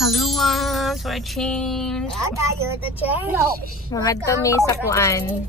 Kaluwas for a change. I got you the change. No. Mga tumi sa kuan.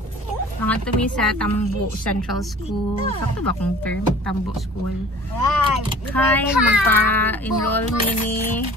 Mga tumi sa Tambo Central School. Sakto ba kung term? Tambo School. Right. Kay, magpa-enroll mini.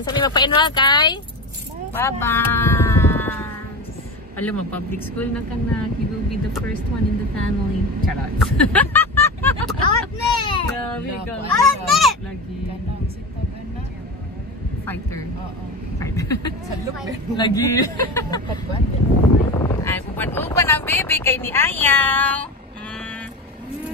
Sabi magpa-enroll kay? Bye-bye. Alam mo, public school na ka na. He will be the first one in the family. Charot. Grabe ka. Lagi. Fighter. Fighter. Lagi. Ay, upan-upan ang baby kay ni Ayaw.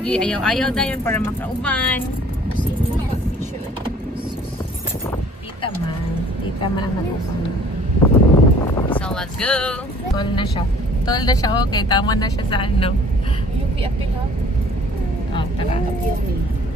Sige, ayaw-ayaw na yun para makauban. Tita man ang nag-upan. So, let's go. Tol na siya. Okay, tama na siya sa ano. Yung piapin ha? Oh, tara.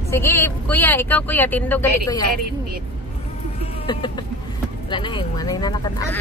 Sige, kuya. Ikaw, kuya. Tindog galit, kuya. Wala na yung manay na nakataas.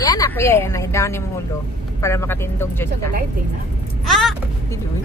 Yan na, kuya. Yan na. Down yung mulo. Para makatindog dyan ka. Sa lighting ha? Tinuy.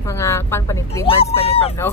Mga pan pa ni 3 months pa ni from now.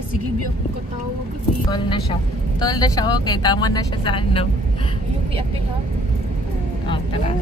Sige, bi ako katawag. Tol na siya. Okay, tama na siya sa ano. Yung piapin ha? Oh, tara.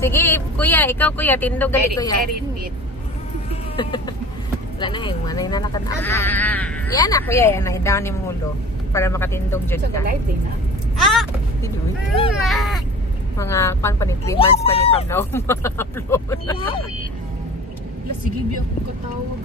Sige, kuya. Ikaw, kuya. Tindog galit, kuya. Wala na yung manay na nakataas. Yan na, kuya. Yan na. Down yung mulo. Para makatindog dyan ka. Sa lighting ha? Tinuy. Mga pan pa ni 3 months pa ni from now. Sige, bi ako katawag.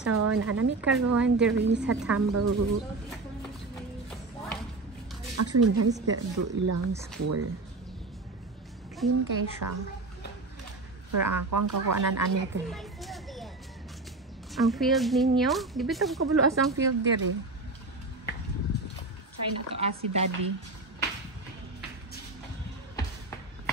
So, nanami karon diri sa Tambo. Actually, nice do ilang school. Clean kay siya. Pero ako ang kakuanan ani ito. Ang field ninyo, di ba ito kabuloas ang field diri? Try na to ask si daddy.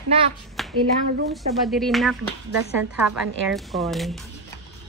Nak, ilang rooms sa ba diri nak doesn't have an aircon.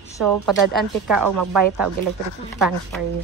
So, padadaan ka o magbayad ta og electric fan for you.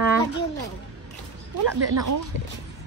Ha? How do you know? Wala ba na oh.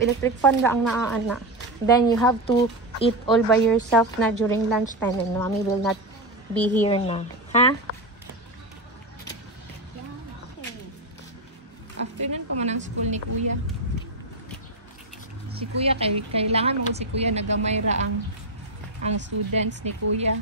Electric fan na ang naaan na. Then you have to eat all by yourself na during lunchtime and mommy will not be here na. Ha? Afternoon pa man ang school ni kuya. Si kuya, kailangan mo si kuya nagamay ra ang students ni kuya.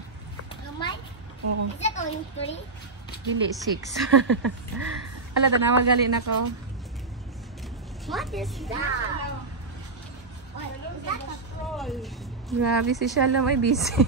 Gamay? Oo. Is that only 3? Dili, 6. Ala, tanawa gali na ko. What is that? What is that? Grabe si Shalom ay busy.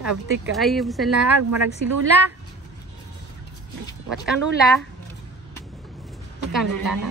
Abtik ka ayub sa laag. Marag si Lula. What kang Lula? What kang Lula na?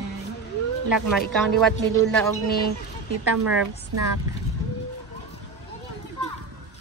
Lakmar, ikaw ang liwat ni Lula o ni Tita Merv snack.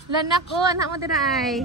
Lanak ko, anak mo dira ay.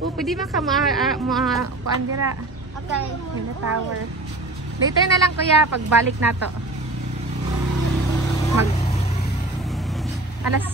Pwede ba ka kuan dira? Okay. In the tower. Later na lang kuya, pagbalik na to. Alas.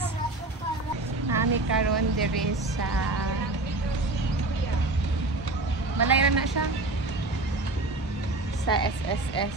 Nani karon diri sa Balayran na siya. Sa SSS.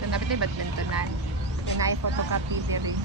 So, nabitay badmintonan. Yung na-photocopy diri.